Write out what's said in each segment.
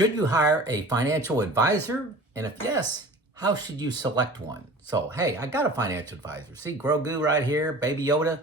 Should you hire a financial advisor? And if yes, how should you select one? So, hey, I got a financial advisor. See Grogu right here, Baby Yoda.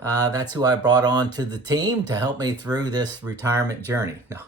That's who I brought on to the team to help me through this retirement journey. No,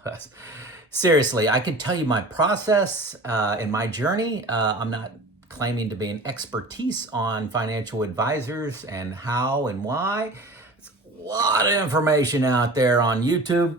seriously, I can tell you my process and my journey. I'm not claiming to be an expertise on financial advisors and how and why. There's a lot of information out there on YouTube,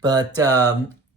but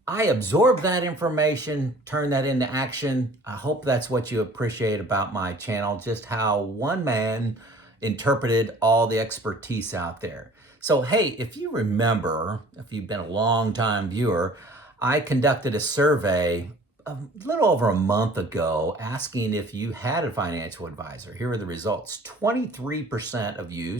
I absorb that information, turn that into action. I hope that's what you appreciate about my channel, just how one man interpreted all the expertise out there. So, hey, if you remember, if you've been a long time viewer, I conducted a survey a little over a month ago asking if you had a financial advisor. Here are the results. 23% of you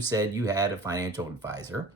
said you had a financial advisor.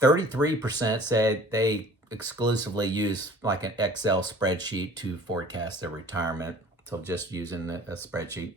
33% said they exclusively use like an Excel spreadsheet to forecast their retirement, so just using a spreadsheet.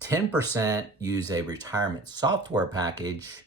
10% use a retirement software package,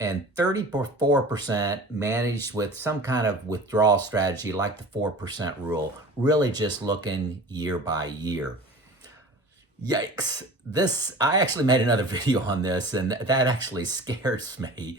and 34% managed with some kind of withdrawal strategy like the 4% rule, really just looking year by year. Yikes. I actually made another video on this, and that actually scares me.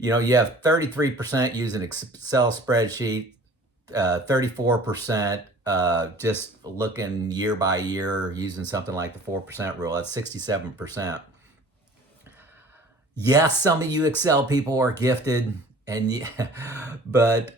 You know, you have 33% using Excel spreadsheet, 34% just looking year by year using something like the 4% rule. That's 67%. Yes, some of you Excel people are gifted, but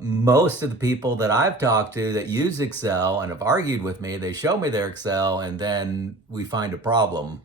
most of the people that I've talked to that use Excel and have argued with me, they show me their Excel and then we find a problem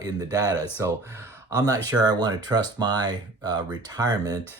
in the data. So I'm not sure I want to trust my retirement,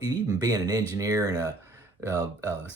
even being an engineer and a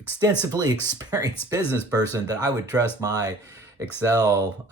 extensively experienced business person, that I would trust my Excel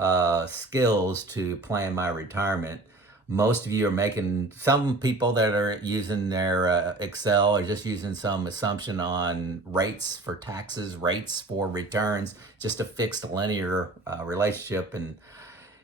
skills to plan my retirement. Most of you are making, some people that are using their Excel are just using some assumption on rates for taxes, rates for returns, just a fixed linear relationship. And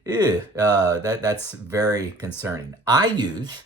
that's very concerning. I use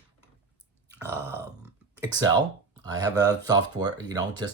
Excel. I have a software,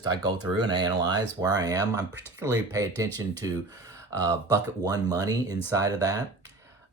I go through and I analyze where I am. I'm particularly pay attention to bucket one money inside of that.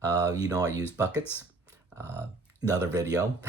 I use buckets. Another video.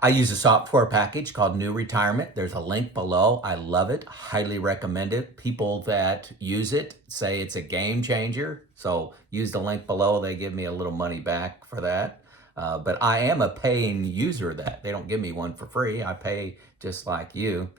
I use a software package called New Retirement. There's a link below. I love it. Highly recommend it. People that use it say it's a game changer. So use the link below. They give me a little money back for that. But I am a paying user of that. They don't give me one for free. I pay just like you.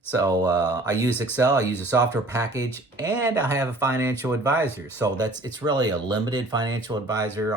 So I use Excel, I use a software package, and I have a financial advisor. So it's really a limited financial advisor.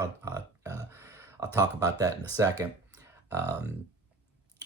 I'll talk about that in a second.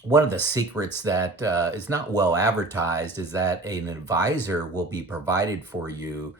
One of the secrets that is not well advertised is that an advisor will be provided for you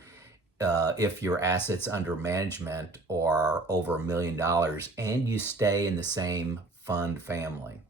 if your assets under management are over $1 million and you stay in the same fund family.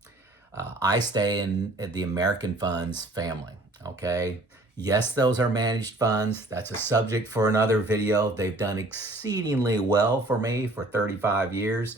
I stay in the American Funds family, okay? Yes, those are managed funds. That's a subject for another video. They've done exceedingly well for me for 35 years,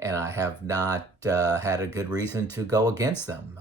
and I have not had a good reason to go against them.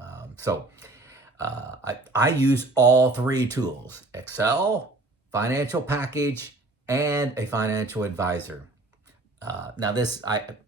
I use all three tools: Excel, financial package, and a financial advisor. Now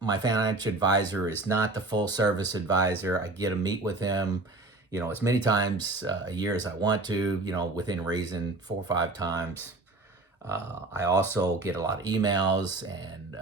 my financial advisor is not the full service advisor. I get to meet with him, as many times a year as I want to, within reason, 4 or 5 times. I also get a lot of emails and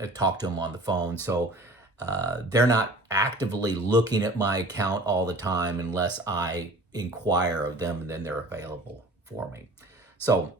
I talk to him on the phone. So they're not actively looking at my account all the time unless I inquire of them, and then they're available for me. So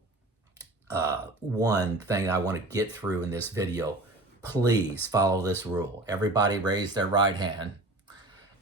one thing I want to get through in this video, please follow this rule. Everybody raise their right hand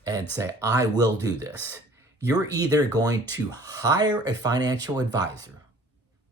and say, I will do this. You're either going to hire a financial advisor,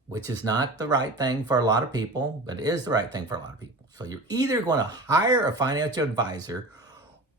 which is not the right thing for a lot of people, but it is the right thing for a lot of people. So you're either going to hire a financial advisor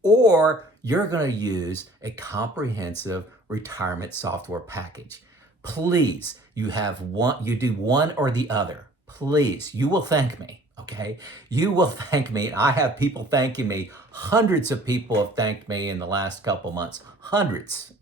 or you're going to use a comprehensive retirement software package. Please, you do one or the other. Please, you will thank me, okay? You will thank me. I have people thanking me. Hundreds of people have thanked me in the last couple months. Hundreds.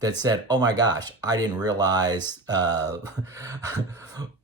that said, oh my gosh, I didn't realize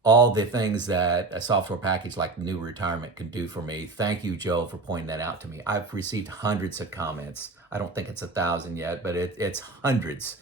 all the things that a software package like New Retirement can do for me. Thank you, Joe, for pointing that out to me. I've received hundreds of comments. I don't think it's 1,000 yet, but it's hundreds.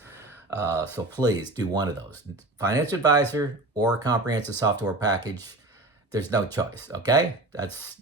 So please do one of those. Financial advisor or a comprehensive software package. There's no choice, okay? That's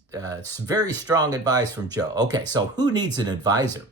very strong advice from Joe. Okay, so who needs an advisor?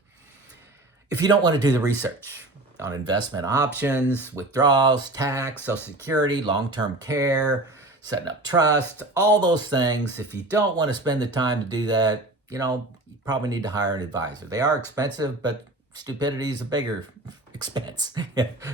If you don't want to do the research on investment options, withdrawals, tax, Social Security, long-term care, setting up trust, all those things, if you don't want to spend the time to do that, you probably need to hire an advisor. They are expensive, but stupidity is a bigger expense.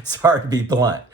Sorry to be blunt.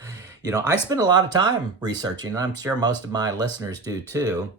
I spend a lot of time researching, and I'm sure most of my listeners do too.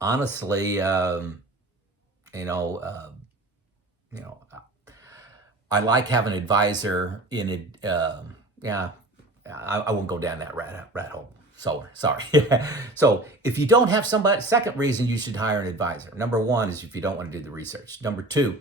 Honestly, I like having an advisor in it. I won't go down that rat hole. So sorry. So if you don't have somebody, second reason you should hire an advisor. Number one is if you don't want to do the research. Number two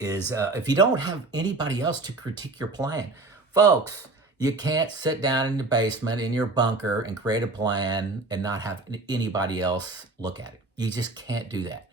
is if you don't have anybody else to critique your plan. Folks, you can't sit down in the basement in your bunker and create a plan and not have anybody else look at it. You just can't do that.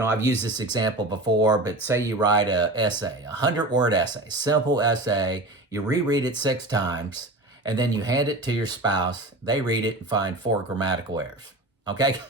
I've used this example before, but say you write a essay, 100-word essay, simple essay, you reread it 6 times, and then you hand it to your spouse. They read it and find 4 grammatical errors. Okay?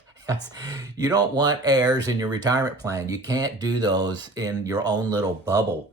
You don't want errors in your retirement plan. You can't do those in your own little bubble.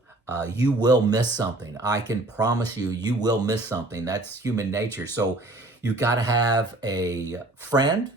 You will miss something. I can promise you, you will miss something. That's human nature. So you got to have a friend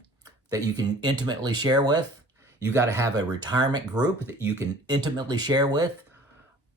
that you can intimately share with. You got to have a retirement group that you can intimately share with,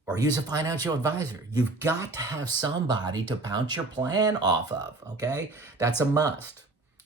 or use a financial advisor. You've got to have somebody to bounce your plan off of, okay? That's a must.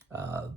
What's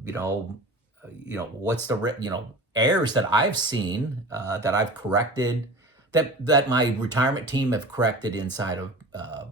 the, errors that I've seen, that I've corrected, that my retirement team have corrected inside of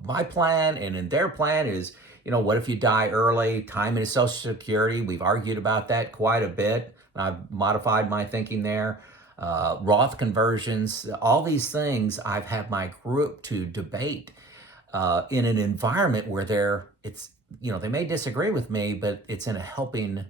my plan and in their plan is, what if you die early, time into Social Security? We've argued about that quite a bit. I've modified my thinking there. Roth conversions, all these things I've had my group to debate in an environment where they may disagree with me, but it's in a helping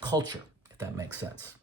culture, if that makes sense.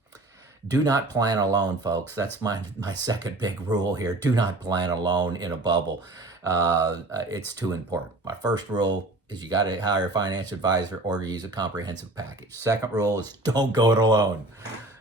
Do not plan alone, folks. That's my second big rule here. Do not plan alone in a bubble. It's too important. My first rule is you got to hire a financial advisor or use a comprehensive package. Second rule is don't go it alone.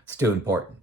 It's too important.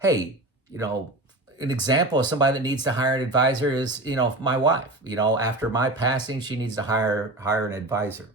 Hey, an example of somebody that needs to hire an advisor is, my wife. After my passing, she needs to hire an advisor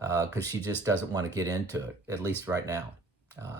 because she just doesn't want to get into it, at least right now.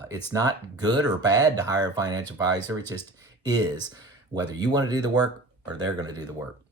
It's not good or bad to hire a financial advisor. It just is, whether you want to do the work or they're going to do the work.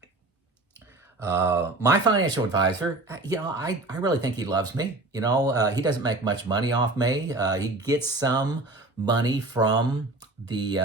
My financial advisor, I really think he loves me. He doesn't make much money off me. He gets some money from the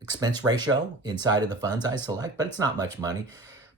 expense ratio inside of the funds I select, but it's not much money.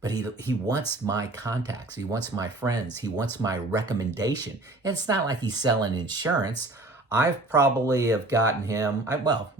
But he wants my contacts. He wants my friends. He wants my recommendation. And it's not like he's selling insurance. I've probably have gotten him,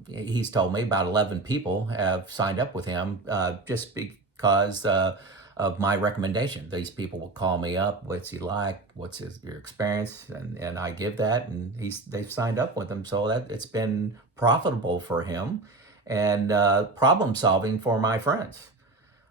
he's told me about 11 people have signed up with him just because of my recommendation. These people will call me up. What's he like? What's your experience? And I give that, and they've signed up with him. So that it's been profitable for him and problem solving for my friends.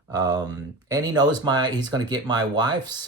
And he knows he's going to get my wife's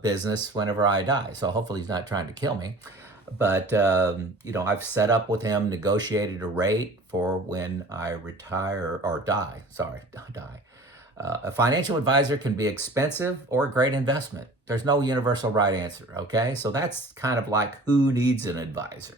business whenever I die. So hopefully he's not trying to kill me. But, I've set up with him, negotiated a rate for when I retire or die. Die. A financial advisor can be expensive or a great investment. There's no universal right answer, okay? So that's kind of like who needs an advisor.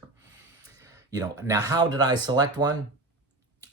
Now how did I select one?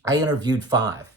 I interviewed 5.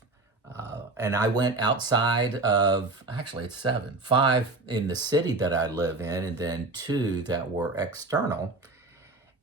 And I went outside of, actually it's 7, 5 in the city that I live in, and then 2 that were external.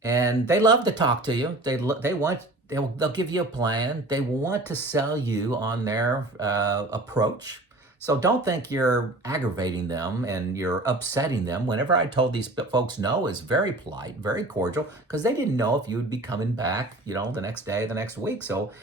And they love to talk to you. They'll give you a plan. They want to sell you on their approach. So don't think you're aggravating them and you're upsetting them. Whenever I told these folks no, it's very polite, very cordial, because they didn't know if you would be coming back, the next day, the next week. So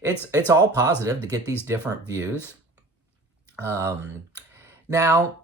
it's all positive to get these different views. Um, Now,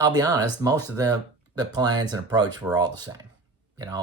I'll be honest, most of the plans and approach were all the same.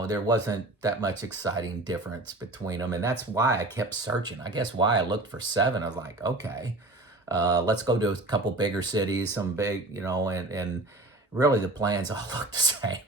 There wasn't that much exciting difference between them. And that's why I kept searching. I guess why I looked for seven. I was like, okay, let's go to a couple bigger cities, some big, and really the plans all look the same.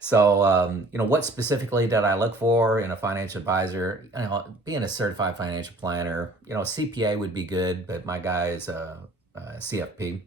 So, what specifically did I look for in a financial advisor? Being a certified financial planner, CPA would be good, but my guy is a CFP.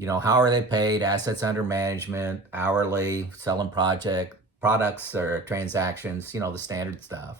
How are they paid, assets under management, hourly, selling products or transactions, the standard stuff.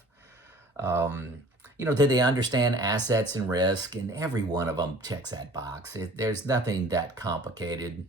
Do they understand assets and risk? And every one of them checks that box. There's nothing that complicated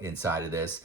inside of this.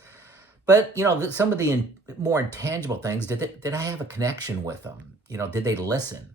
But, some of the more intangible things, did I have a connection with them? Did they listen?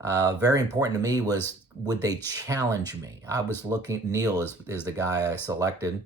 Very important to me was, would they challenge me? I was looking, Neil is the guy I selected.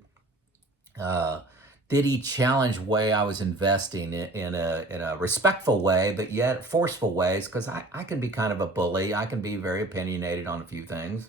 Did he challenge the way I was investing in a respectful way, but yet forceful ways? Because I can be kind of a bully. I can be very opinionated on a few things.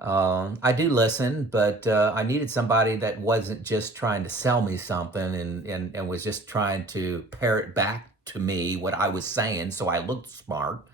I do listen, but I needed somebody that wasn't just trying to sell me something and was just trying to parrot back to me what I was saying so I looked smart.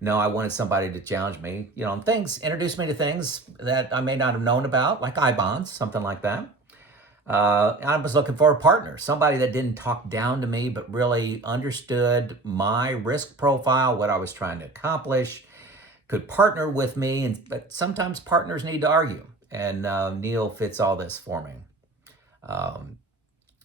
No, I wanted somebody to challenge me, on things, introduce me to things that I may not have known about, like I bonds, something like that. I was looking for a partner, somebody that didn't talk down to me, but really understood my risk profile, what I was trying to accomplish, could partner with me. But sometimes partners need to argue, and Neil fits all this for me.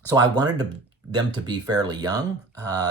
So I wanted them to be fairly young.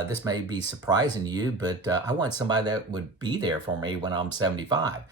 This may be surprising to you, but I want somebody that would be there for me when I'm 75.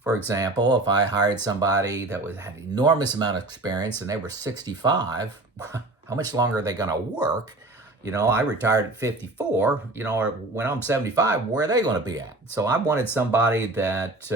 For example, if I hired somebody that had an enormous amount of experience and they were 65, how much longer are they going to work? I retired at 54, or when I'm 75, where are they going to be at? So I wanted somebody that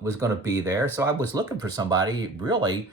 was going to be there. So I was looking for somebody really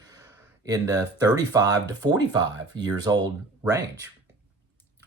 in the 35 to 45 years old range.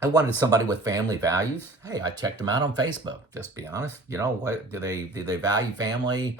I wanted somebody with family values. Hey, I checked them out on Facebook. Just be honest. What do they value family?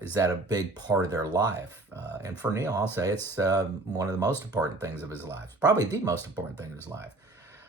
Is that a big part of their life? And for Neil, I'll say it's one of the most important things of his life. Probably the most important thing in his life.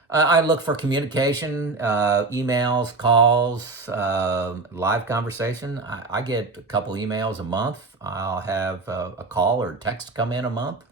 I look for communication, emails, calls, live conversation. I get a couple emails a month. I'll have a call or text come in a month.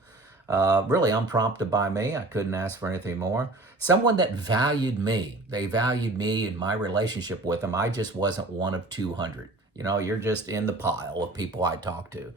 Really unprompted by me. I couldn't ask for anything more. Someone that valued me. They valued me and my relationship with them. I just wasn't one of 200. You're just in the pile of people I talk to.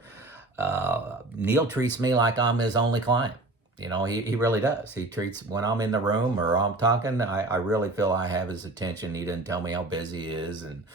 Neil treats me like I'm his only client. He really does. He treats, when I'm in the room or I'm talking, I really feel I have his attention. He didn't tell me how busy he is and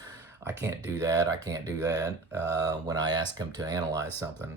I can't do that. I can't do that when I ask him to analyze something.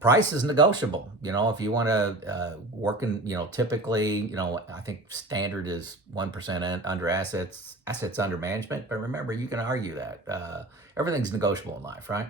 Price is negotiable. If you want to work in, typically, I think standard is 1% under assets under management. But remember, you can argue that everything's negotiable in life, right?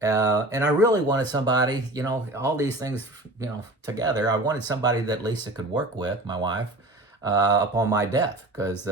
And I really wanted somebody, all these things, together. I wanted somebody that Lisa could work with, my wife, upon my death, because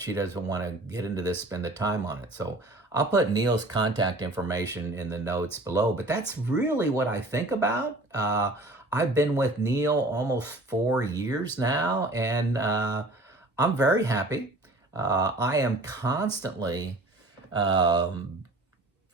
she doesn't want to get into this, spend the time on it. So I'll put Neil's contact information in the notes below, but that's really what I think about. I've been with Neil almost 4 years now, and I'm very happy. I am constantly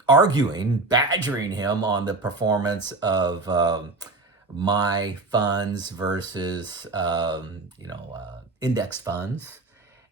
arguing, badgering him on the performance of my funds versus, index funds.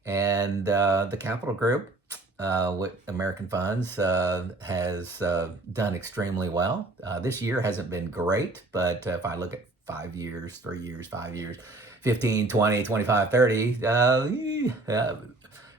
And the Capital Group, with American Funds, has done extremely well. This year hasn't been great, but if I look at 5 years, 3 years, 5 years, 15, 20, 25, 30,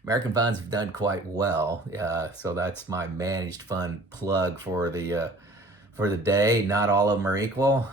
American Funds have done quite well. So that's my managed fund plug for the day. Not all of them are equal.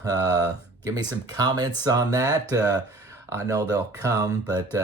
Give me some comments on that. I know they'll come, but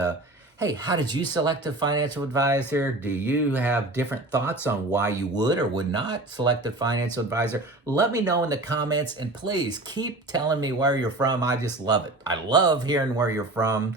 hey, how did you select a financial advisor? Do you have different thoughts on why you would or would not select a financial advisor? Let me know in the comments, and please keep telling me where you're from. I just love it. I love hearing where you're from.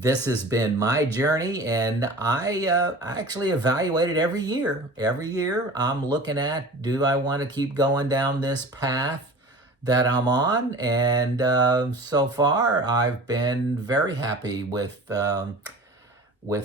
this has been my journey, and I actually evaluate it every year. Every year, I'm looking at, do I want to keep going down this path that I'm on? And so far, I've been very happy with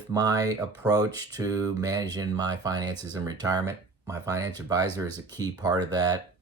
my approach to managing my finances in retirement. My financial advisor is a key part of that.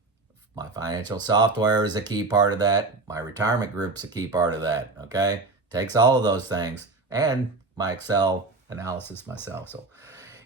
My financial software is a key part of that. My retirement group's a key part of that. Okay. Takes all of those things and my Excel analysis myself. So,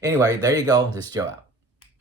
anyway, there you go. This is Joe out.